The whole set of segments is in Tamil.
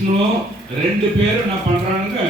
விஷ்ணு ரெண்டு பேரும் என்ன பண்றானுங்க,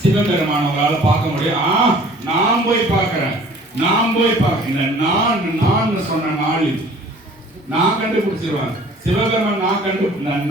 சிவபெருமானவங்களால பார்க்க முடியும். நான் போய் பார்க்கிறேன், நான் போய் பார்க்க, இந்த நான் சொன்ன நாள் இது நான் கண்டுபிடிச்சிருவேன். சிவபெருமான்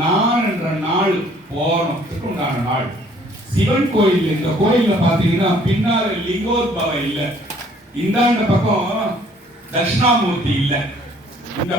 நான் என்ற நாள் போறதுக்கு உண்டான நாள். சிவன் கோயில், இந்த கோயில்ல பாத்தீங்கன்னா பின்னால லிங்கோத்பவ இல்ல, இந்த பக்கம் தட்சிணாமூர்த்தி இல்ல, இந்த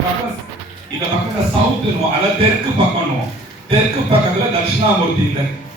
பக்கத்துல சவுத், அதாவது தெற்கு பக்கம், தெற்கு பக்கத்துல தட்சிணாமூர்த்தி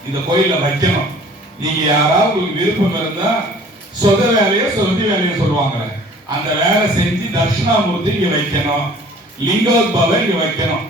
இந்த கோயில்ல வைக்கணும். நீங்க யாராவது விருப்பம் இருந்தா சொத வேலையோ சொந்தி வேலையோ சொல்லுவாங்க, அந்த வேலை செஞ்சு தட்சிணாமூர்த்தி இங்க வைக்கணும், லிங்கோத்பவ இங்க வைக்கணும்.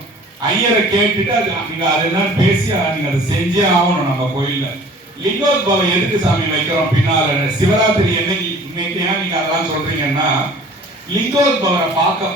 ஐயரை கேட்டுட்டு அது நீங்க அதெல்லாம் பேசி நீங்க அதை செஞ்சே ஆகணும். நம்ம கோயில்ல லிங்கோத்பவ எதுக்கு சாமி வைக்கிறோம் பின்னால, சிவராத்திரி என்னைக்கு இன்னைக்கு ஏன் நீங்க அதெல்லாம் சொல்றீங்கன்னா, லிங்கோத்பவரை பார்க்க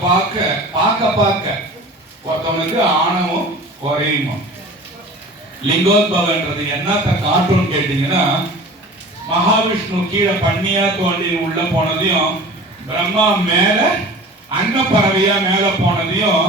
ஒருத்தவனுக்கு ஆணவம் குறையுமா. லிங்கோத்பவன்றது என்னத்த காட்டுன்னு கேட்டீங்கன்னா, மகாவிஷ்ணு கீழே பண்ணியா தோண்டி உள்ள போனதையும், பிரம்மா மேல அன்னப்பறவையா மேல போனதையும்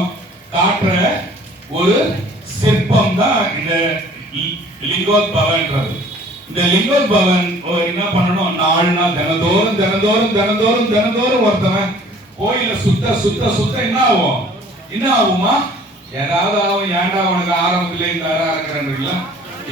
காட்டுற ஒரு சிற்பம் தான் இந்த லிங்கோத்பவன்றது. இந்த லிங்கோத்பவன் என்ன பண்ணணும், நாள்னா தினந்தோறும் ஒருத்தவன் கோயில சுத்த என்ன ஆகுமா, ஏதாவது ஆகும். ஏன்டா அவனுக்கு ஆரம்பத்திலே இந்த இருக்கிறாங்க,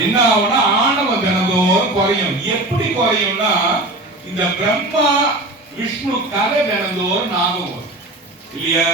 என்ன ஆகும்னா ஆணவம் தினந்தோறும் குறையும். எப்படி குறையும்னா, இந்த பிரம்மா விஷ்ணு கதை தினந்தோறும் ஞாபகம் வரும் இல்லையா.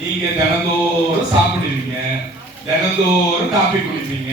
நீங்க தினந்தோறும் சாப்பிடுவீங்க, தினந்தோறும் காப்பி குடிப்பீங்க,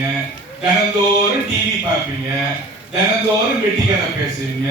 தினந்தோறும் டிவி பார்ப்பீங்க, தினந்தோறும் வெட்டி கதை பேசுவீங்க,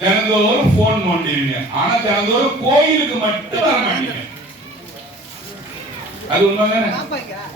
தினந்தோறும் போன் நோண்டுவீங்க. ஆனா தினந்தோறும் கோயிலுக்கு மட்டும் வர மாட்டீங்க. அது உண்மைதானே?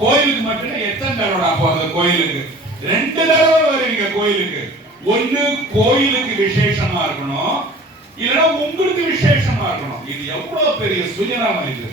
கோயிலுக்கு மட்டும் எத்தனை தடவை போறது? கோயிலுக்கு 2 தடவை வருவீங்க கோயிலுக்கு. ஒண்ணு கோயிலுக்கு விசேஷமா இருக்கணும், இல்லைன்னா உங்களுக்கு விசேஷமா இருக்கணும். இது எவ்வளவு பெரிய சுயநலம் இது.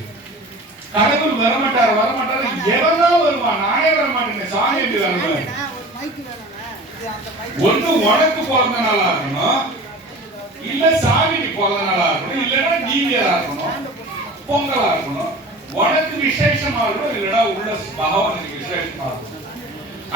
கடவுள் வரமாட்டாரு, எவனா வருவான், நானே வர மாட்டேன், சாமி எப்படி வருவேன்? ஒண்ணு உனக்கு பிறந்த நாளா இருக்கணும், இல்ல சாமிக்கு பிறந்த நாளா இருக்கணும், இல்லைன்னா நீதியா இருக்கணும், பொங்கலா இருக்கணும். உனக்கு விசேஷமா இருக்கணும், இல்லைன்னா உள்ள பகவானுக்கு விசேஷமா இருக்கணும்,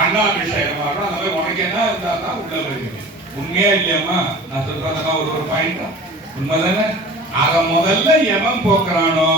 அண்ணாபிஷேகமா இருக்கணும். அந்த மாதிரி உனக்கு என்ன இருந்தா தான் உள்ள வருவீங்க. உண்மையா இல்லையாமா நான் சொல்றதுனா ஒரு பாயிண்ட் உண்மைதானே? அத முதல்ல எவன் போக்குறானோ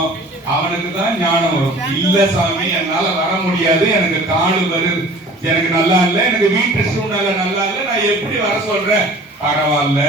அவனுக்கு தான் ஞானம் வரும். இல்ல சாமி என்னால வர முடியாது, எனக்கு காடு வருது, எனக்கு நல்லா இல்ல, எனக்கு வீட்டு சூழ்நிலை நல்லா இல்ல, நான் எப்படி வர சொல்றேன்? பரவாயில்ல,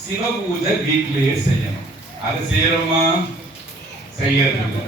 சிவ பூஜை வீட்டிலேயே செய்யணும். அது செய்யறோமா? செய்யறது.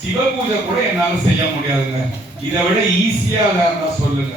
சிவ பூஜை கூட என்னால செய்ய முடியாதுங்க. இதை விட ஈஸியா இருந்தா சொல்லுங்க.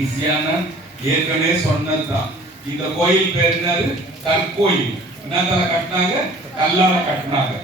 ஈஸியான ஏற்கனவே சொன்னதுதான். இந்த கோயில் பேர் என்னது? கற்கோயில். என்னத்தால கட்டினாங்க? கல்லால கட்டினாங்க.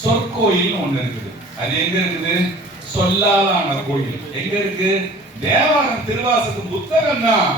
சொற்கோயில் ஒண்ணு இருக்குது. அது எங்க இருக்குது? சொல்லாலான கோயில். எங்க இருக்கு? தேவாரம் திருவாசக புத்தகம் தான்.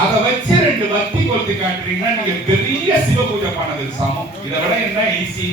அதை வச்சு 2 வத்தி கொளுத்தி காட்டுறீங்கன்னா நீங்க பெரிய சிவ பூஜை பண்ணதுக்கு சமம். இதை விட என்ன ஈஸி?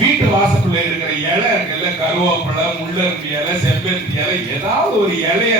வீட்டு வாசப்புல இருக்கிற இலை இருக்குல்ல, கருவேப்பிலை, முள்ளரும்பு இலை, செம்பருத்தி இலை, ஏதாவது ஒரு இலைய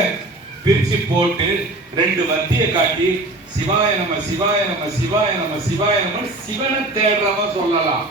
பிரிச்சு போட்டு 2 வத்தியை காட்டி சிவாய நம சிவாய நம சிவாய நம சிவாய நம சிவனை தேடுறவன் சொல்லலாம்.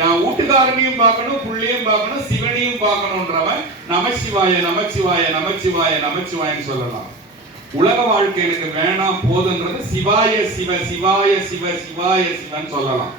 என் வீட்டுக்காரனையும் பார்க்கணும், புள்ளையும் பார்க்கணும், சிவனையும் பார்க்கணும்ன்றவன் நமச்சிவாய நமச்சிவாய நமச்சிவாய நமச்சிவாயன்னு சொல்லலாம். உலக வாழ்க்கை எனக்கு வேணாம் போதுன்றது சிவாய சிவ சிவாய சிவ சிவாய சிவன் சொல்லலாம்.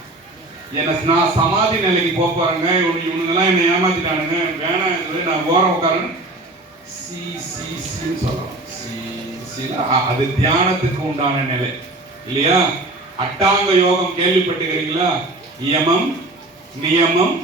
நான் சமாதி நிலைக்கு போறேங்க, இவனுங்கெல்லாம் என்னை ஏமாத்திட்டானுங்க, வேணாம், நான் ஓர உட்காரன் சொல்லலாம். அது தியானத்துக்கு உண்டான நிலை இல்லையா? அட்டாங்க யோகம் கேள்விப்பட்டுக்கிறீங்களா? யமம், நியமம்,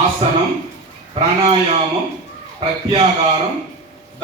ஆசனம், பிராணாயாமம், பிரத்யாகாரம்,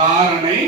தாரணை,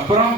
அப்புறம்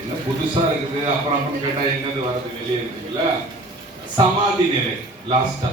என்ன புதுசா இருக்குது, அப்புறம் கேட்டா என்னது வரது வெளியே இருக்குங்களா? சமாதி நிலை லாஸ்டா.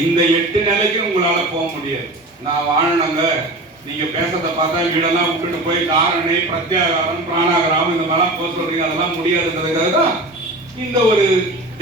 இந்த 8 நிலைக்கு உங்களால போக முடியாது. நான் வாழணுங்க, நீங்க பேசுறத பார்த்தா வீடெல்லாம் விட்டுட்டு போய் தாரணை, பிரத்யாகாரம், பிராணாகாரம் இந்த மாதிரிலாம் போக சொல்றீங்க. அதெல்லாம் முடியாதுன்றதுக்காக தான் இந்த ஒரு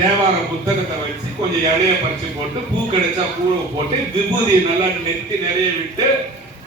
தேவார புத்தகத்தை வச்சு கொஞ்சம் இலைய பறிச்சு போட்டு, பூ கிடைச்சா பூவை போட்டு, விபூதி நல்லா நெத்தி நிறைய விட்டு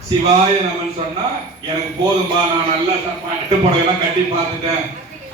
சிவாய நமன் சொன்னா எனக்கு போதும்பா, நான் நல்லா எட்டு புடவைலாம் கட்டி பார்த்துட்டேன்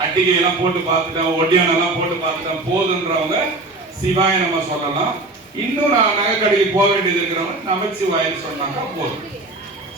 அட்டிகை எல்லாம் போட்டு பார்த்துட்டேன், ஒட்டியானெல்லாம் போட்டு பார்த்துட்டேன் போதுன்றவங்க சிவாய நம்ம சொல்லலாம். இன்னும் நான் நகை கடைக்கு போக வேண்டியது இருக்கிறவங்க நமச்சிவாயன்னு சொன்னாக்கா போதும்.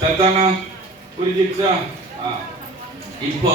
சரிதானா? புரிஞ்சிருச்சா? இப்போ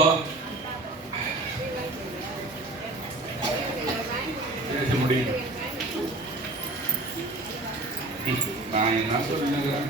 முடியும். நான் என்ன சொல்லுங்கிறேன்,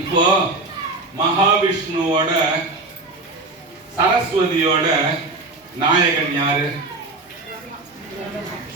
இப்போ மகாவிஷ்ணுவோட சரஸ்வதியோட நாயகன் யாரு?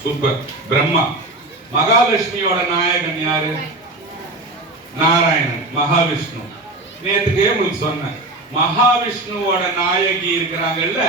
சூப்பர், பிரம்மா. மகாலட்சுமியோட நாயகன் யாரு? நாராயணன். மகாவிஷ்ணு. நேத்துக்கே உங்களுக்கு சொன்னேன், மகாவிஷ்ணுவோட நாயகி இருக்கிறாங்கல்ல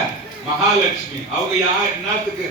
மகாலட்சுமி, அவங்க யார்? என்னத்துக்கு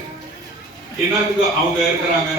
அவங்க இருக்கிறாங்க?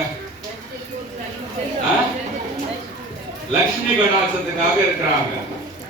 லட்சுமி கடாட்சத்துக்காக இருக்கிறாங்க.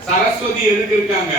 சரஸ்வதி எதுக்கு இருக்காங்க?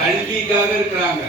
கல்விக்காக இருக்கிறாங்க.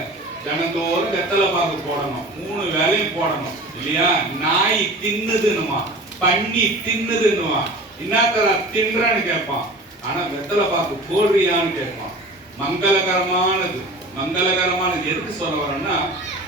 தினந்தோறும் வெத்தலை பாக்கு போடணும், 3 வேளையும் போடணும் இல்லையா? நாய் தின்னுதுன்னுமா, பண்ணி தின்னுதுன்னுமா, என்னத்தர தின்றான்னு கேட்பான். ஆனா வெத்தலை பாக்கு போடுறியான்னு கேட்பான். மங்களகரமானது, மங்களகரமானது. எதுக்கு சொல்ல வரேன்னா,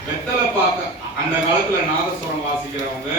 வெத்தலை பாக்க அந்த காலத்துல நாதஸ்வரம் வாசிக்கிறவங்க,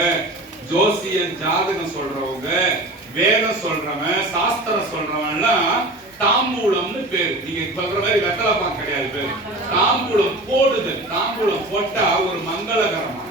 ஜோசியன் ஜாதகம் சொல்றவங்க, வேதம் சொல்றவன், சாஸ்திரம் சொல்றவன் எல்லாம் தாம்பூலம்னு பேரு. நீங்க சொல்ற மாதிரி வெத்தலை பாக்கு கிடையாது பேரு. தாம்பூலம் போடுதல். தாம்பூலம் போட்டா ஒரு மங்களகரமா.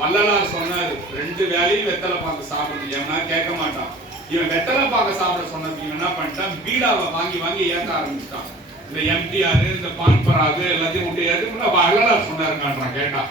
வள்ளலார் சொன்னாரு, 2 வேளையும் வெத்தலை பாக்கு சாப்பிடுது. ஏன்னா கேட்க மாட்டான். இவன் வெத்தலை பாக்க சாப்பிட சொன்னது இவன் என்ன பண்ணிட்டான், பீடாவை வாங்கி வாங்கி ஏற்க ஆரம்பிச்சிட்டான். இந்த எம்டிஆர், இந்த பான்பராகு எல்லாத்தையும் விட்டு ஏற்றுக்குன்னா வள்ளலார் சொன்னாருக்கான்றான். கேட்டா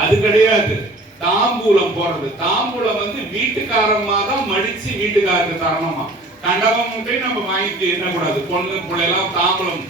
அது கிடையாது. தாம்பூலம் போடுறது. தாம்பூலம் வந்து வீட்டுக்காரமா தான் மடிச்சு வீட்டுக்காரருக்கு தரணுமா. கண்டவன் நம்ம வாங்கிட்டு என்னக்கூடாது. பொண்ணு பிள்ளைலாம் தாம்பூலம்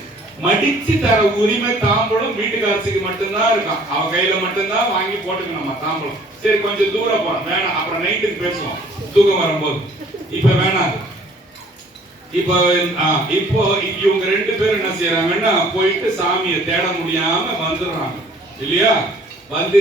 மடிச்சு தர உரிமை தாம்பூலம் வீட்டுக்காரத்துக்கு மட்டும்தான் இருக்கான். அவ கையில மட்டும்தான் வாங்கி போட்டுக்கணுமா தாம்பூலம். சரி, கொஞ்சம் தூரம் போறோம், வேணாம், அப்புறம் நைட்டுக்கு பேசுவோம் தூக்கம் வரும்போது. இப்ப வேணாம். இப்போ இவங்க 2 பேரும் என்ன செய்யறாங்கன்னா, போயிட்டு சாமியை தேட முடியாம வந்துடுறாங்க இல்லையா? வந்து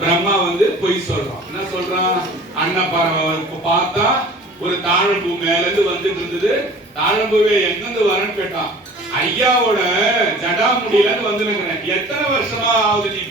பிரம்மா வந்து பொய் சொல்றான். என்ன சொல்றான்? அன்னப்பறவை பார்த்தா ஒரு தாழம்பூ மேல இருந்து வந்துட்டு இருந்தது. தாழம்பூவே எங்கிருந்து வரேன்னு கேட்டான். ஐயாவோட ஜடாமுடியில இருந்து வந்து நிக்கிறேன். எத்தனை வருஷமா ஆகுது நீ?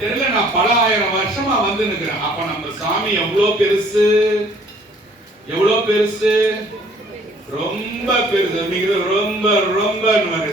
தெரியல, நான் பல ஆயிரம் வருஷமா வந்து நிக்கிறேன். அப்ப நம்ம சாமி எவ்வளவு பெருசு, எவ்வளவு பெருசு, ரொம்ப பெருசு. நீங்க ரொம்ப ரொம்ப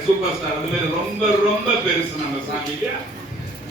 சூப்பர் ஸ்டார், அந்த மாதிரி ரொம்ப ரொம்ப பெருசு நம்ம சாமி இல்லையா?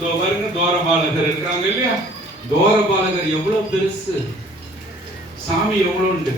பாருங்க, தோரபாலகர் இருக்காங்க இல்லையா? தோரபாலகர் எவ்வளவு பெருசு, சாமி எவ்வளவு உண்டு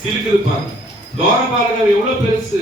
சிலுக்குது பாருங்க. தோரபாலகர் எவ்வளவு பெருசு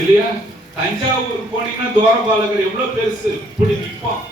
இல்லையா? தஞ்சாவூர் போனீங்கன்னா தோரபாலகர் எவ்வளவு பெருசு, இப்படி நிற்பான்.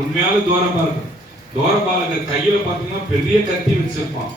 உண்மையால தோரபாலகர் கையில பாத்தீங்கன்னா பெரிய கத்தி வச்சிருப்பான்.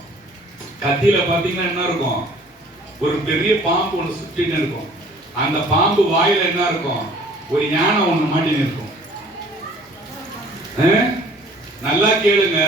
கத்தியில பாத்தீங்கன்னா என்ன இருக்கும், ஒரு பெரிய பாம்பு ஒண்ணு சுத்திட்டு இருக்கும். அந்த பாம்பு வாயில என்ன இருக்கும், ஒரு யானை ஒண்ணு மாட்டின்னு இருக்கும். நல்லா கேளுங்க,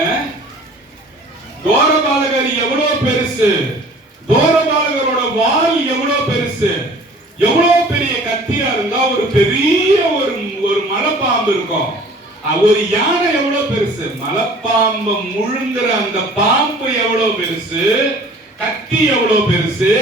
தோரபாலகர் எவ்வளவு பெருசு, தோரபாலகரோட வால் எவ்வளவு பெருசு, எவ்வளவு பெரிய கத்தியா இருந்தா ஒரு பெரிய ஒரு மலைப்பாம்பு இருக்கும். ஒரு யானை எவ்வளவு பெருசு, மலைப்பாம்பு முழுங்குற அந்த பாம்பு எவ்வளவு பெருசு, கத்தி எவ்வளவு பெருசு,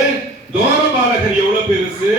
தோரபாலகர் எவ்வளவு பெருசு.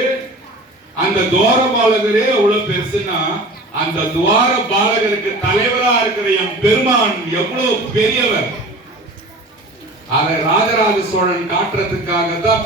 அந்த தோரபாலகரே எவ்வளவு பெருசுன்னா, அந்த துவார பாலகருக்கு தலைவரா இருக்கிற என் பெருமான் எவ்வளவு பெரியவர். அதை ராஜராஜ சோழன் காட்டுறதுக்காக தான்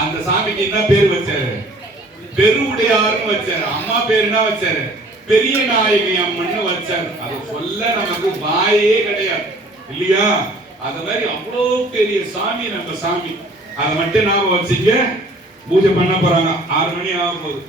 அந்த சாமிக்கு என்ன பேர் வச்சாரு, பெருவுடையாருன்னு வச்சாரு. அம்மா பேர் என்ன வச்சாரு, பெரிய நாயகி அம்மன் வச்சாரு. அதை சொல்ல நமக்கு வாயே கிடையாது இல்லையா? அத மாதிரி அவ்வளவு பெரிய சாமி நம்ம சாமி. அதை மட்டும் நாம வச்சுக்க. பூஜை பண்ண போறாங்க, 6 மணி ஆக போகுது.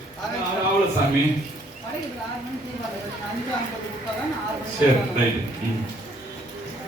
ஆகல சாமி, சரி ரைட்.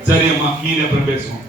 சரி அம்மா, மீதி அப்புறம் பேசுவோம்.